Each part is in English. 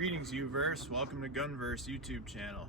Greetings, Uverse. Welcome to Gunverse YouTube channel.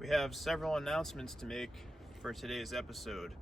We have several announcements to make for today's episode.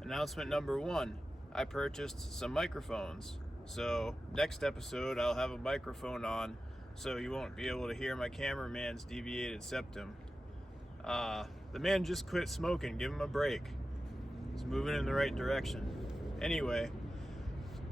Announcement number one, I purchased some microphones. So next episode I'll have a microphone on so you won't be able to hear my cameraman's deviated septum. The man just quit smoking, give him a break. He's moving in the right direction. Anyway,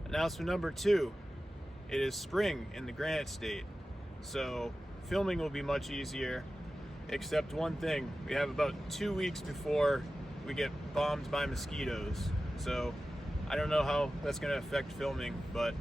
announcement number two, it is spring in the Granite State. So filming will be much easier, except one thing. We have about 2 weeks before we get bombed by mosquitoes. So I don't know how that's going to affect filming, but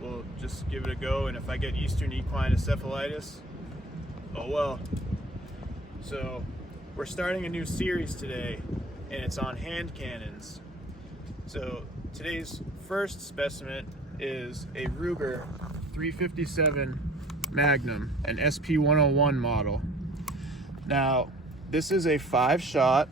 we'll just give it a go. And if I get Eastern equine encephalitis, oh well. So we're starting a new series today, and it's on hand cannons. So today's first specimen is a Ruger 357 Magnum, an SP101 model. Now, this is a 5-shot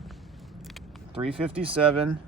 357,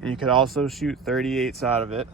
and you can also shoot 38s out of it.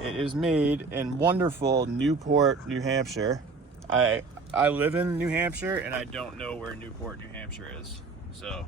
It is made in wonderful Newport, New Hampshire. I live in New Hampshire, and I don't know where Newport, New Hampshire is. So,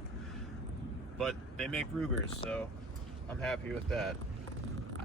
but they make Rugers, so I'm happy with that.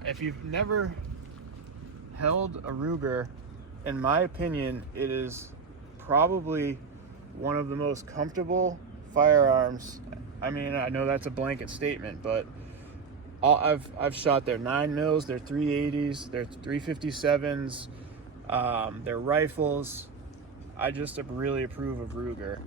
If you've never held a Ruger, in my opinion, it is probably one of the most comfortable firearms. I mean, I know that's a blanket statement, but I've shot their 9mm, their 380s, their 357s, their rifles. I just really approve of Ruger.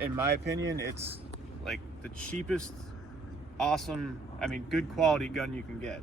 In my opinion, it's like the cheapest, awesome, I mean, good quality gun you can get,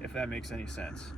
if that makes any sense.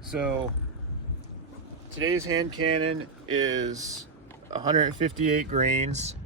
So today's hand cannon is 158 grains.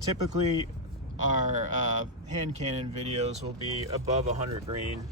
Typically our hand cannon videos will be above 100 grain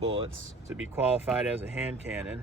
bullets to be qualified as a hand cannon.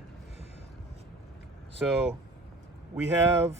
So we have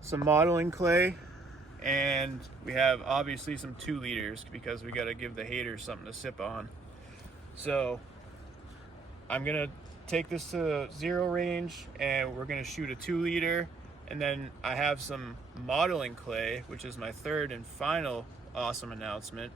some modeling clay, and we have obviously some 2 liters because we got to give the haters something to sip on. So I'm gonna take this to 0 range, and we're gonna shoot a 2 liter, and then I have some modeling clay, which is my third and final awesome announcement.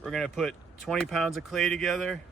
We're gonna put 20 pounds of clay together,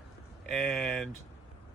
and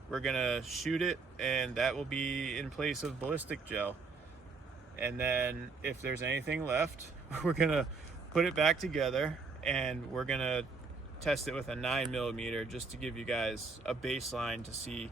we're gonna shoot it, and that will be in place of ballistic gel. And then if there's anything left, we're gonna put it back together, and we're gonna test it with a 9mm just to give you guys a baseline to see.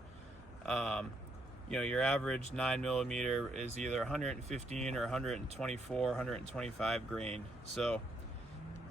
You know, your average 9mm is either 115 or 124, 125 grain. So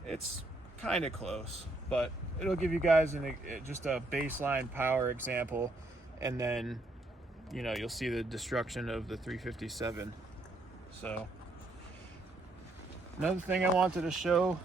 it's kind of close, but it'll give you guys just a baseline power example, and then, you know, you'll see the destruction of the 357. So another thing I wanted to show,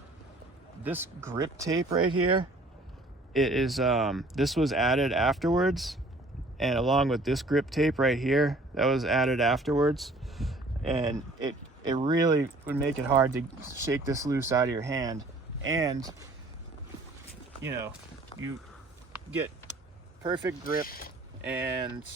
this grip tape right here, it is this was added afterwards, and along with this grip tape right here, that was added afterwards, and it really would make it hard to shake this loose out of your hand, and you know, you get perfect grip, and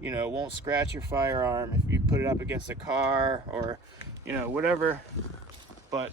you know, won't scratch your firearm if you put it up against a car or, you know, whatever. But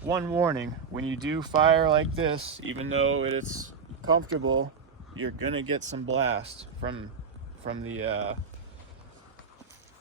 one warning, when you do fire like this, even though it's comfortable, you're gonna get some blast from the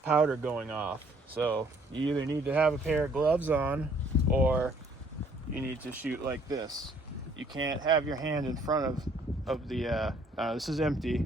powder going off. So you either need to have a pair of gloves on, or you need to shoot like this. You can't have your hand in front of the this is empty.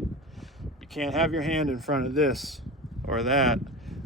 You can't have your hand in front of this or that,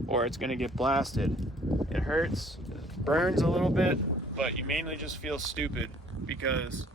or it's gonna get blasted. It hurts, it burns a little bit, but you mainly just feel stupid because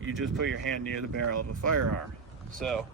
you just put your hand near the barrel of a firearm. So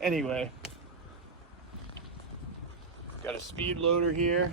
anyway, got a speed loader here.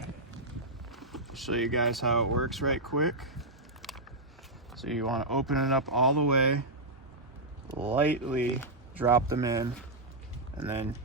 I'll show you guys how it works right quick. So you want to open it up all the way, lightly drop them in, and then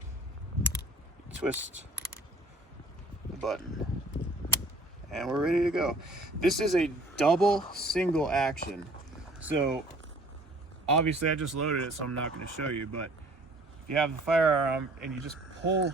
twist the button, and we're ready to go. This is a double single action. So obviously I just loaded it, so I'm not going to show you, but if you have the firearm and you just pull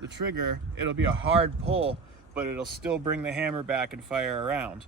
the trigger, it'll be a hard pull, but it'll still bring the hammer back and fire around.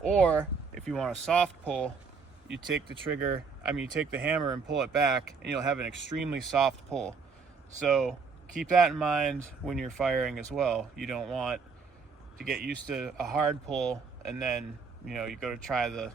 Or if you want a soft pull, you take the trigger, you take the hammer and pull it back, and you'll have an extremely soft pull. So keep that in mind when you're firing as well. You don't want to get used to a hard pull, and then, you know, you go to try the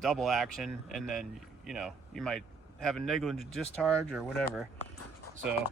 double action, and then, you know, you might have a negligent discharge or whatever. So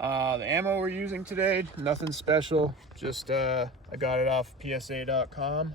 the ammo we're using today, nothing special, just I got it off psa.com,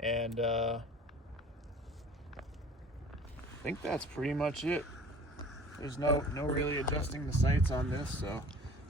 and I think that's pretty much it. There's no really adjusting the sights on this, so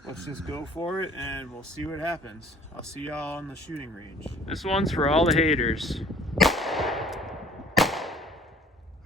let's just go for it and we'll see what happens. I'll see y'all on the shooting range. This one's for all the haters.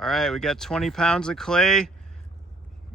All right, we got 20 pounds of clay,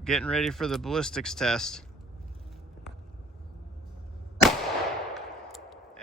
getting ready for the ballistics test.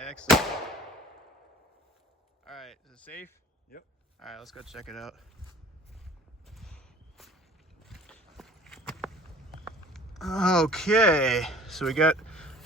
Excellent. All right, is it safe? Yep. All right, let's go check it out. Okay, so we got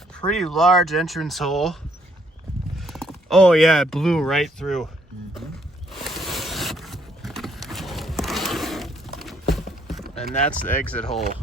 a pretty large entrance hole. Oh yeah, it blew right through. And that's the exit hole.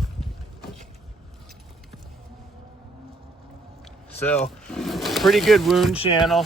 So, pretty good wound channel.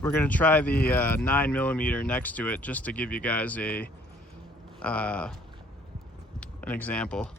We're gonna try the 9mm next to it, just to give you guys an example.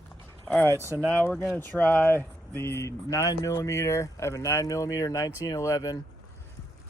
All right, so now we're gonna try the 9mm. I have a 9mm 1911,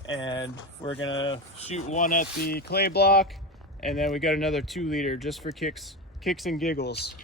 and we're gonna shoot one at the clay block, and then we got another 2-liter just for kicks and giggles.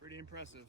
Pretty impressive.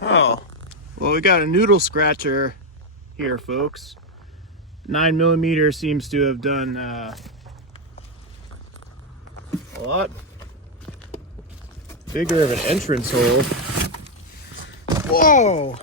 Oh, well, we got a noodle scratcher here, folks. 9mm seems to have done a lot bigger of an entrance hole. Whoa,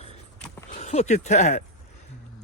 look at that.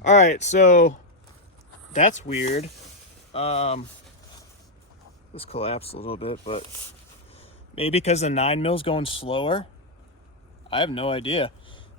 All right, so that's weird. This collapsed a little bit, but maybe because the 9mm is going slower. I have no idea.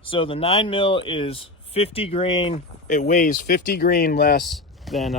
So the 9mm is 50 grain. It weighs 50 grain less than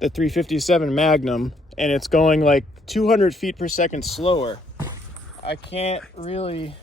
the 357 Magnum, and it's going like 200 feet per second slower. I can't really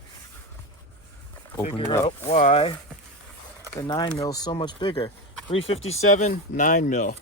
figure out why the 9mm is so much bigger. 357, 9mm.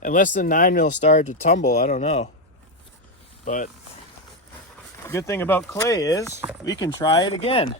Unless the 9mm started to tumble, I don't know. But the good thing about clay is we can try it again.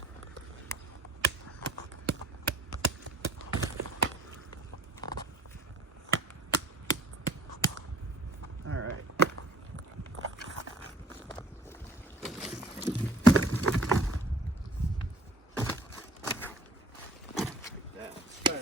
All right.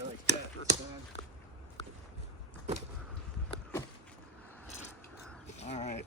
Like that. All right.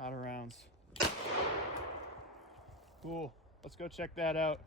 Out of rounds. Cool. Let's go check that out.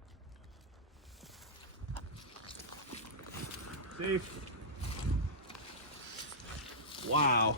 Safe. Wow.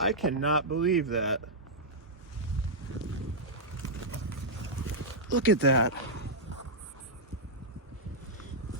I cannot believe that. Look at that.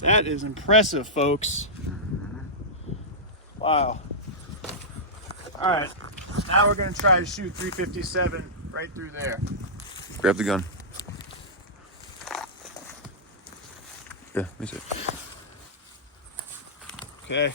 That is impressive, folks. Wow. All right. Now we're going to try to shoot 357 right through there. Grab the gun. Yeah, let me see. Okay.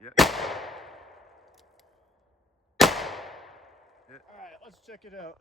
Yeah. All right, let's check it out.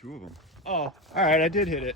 2 of them. Oh, all right, I did hit it.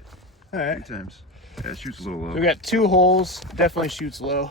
All right. 3 times. Yeah, it shoots a little low. So we got 2 holes. Definitely shoots low.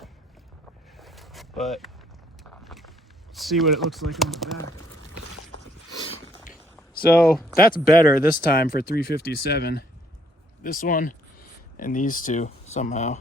But let's see what it looks like on the back. So that's better this time for 357. This one and these 2 somehow.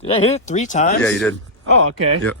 Did I hit it 3 times? Yeah, you did. Oh, okay. Yep.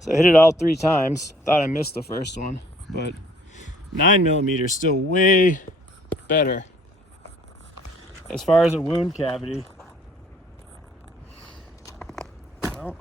So I hit it all 3 times. Thought I missed the first one, but 9mm still way better. As far as a wound cavity, well,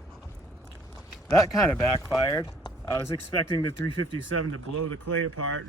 that kind of backfired. I was expecting the 357 to blow the clay apart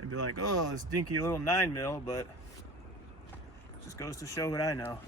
and be like, oh, this dinky little 9mm, but it just goes to show what I know.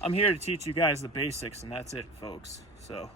I'm here to teach you guys the basics, and that's it, folks. So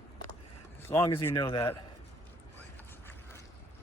as long as you know that.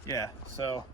Yeah, so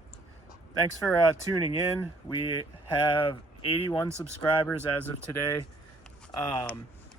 thanks for tuning in. We have 81 subscribers as of today.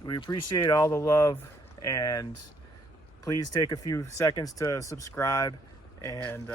We appreciate all the love, and please take a few seconds to subscribe. And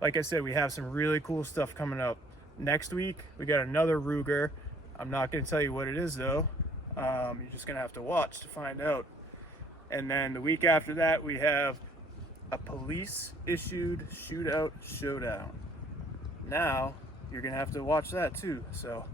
like I said, we have some really cool stuff coming up. Next week, we got another Ruger. I'm not going to tell you what it is, though. You're just going to have to watch to find out. And then the week after that, we have a police-issued shootout showdown. Now, you're going to have to watch that too. So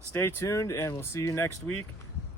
stay tuned, and we'll see you next week.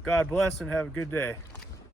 God bless, and have a good day.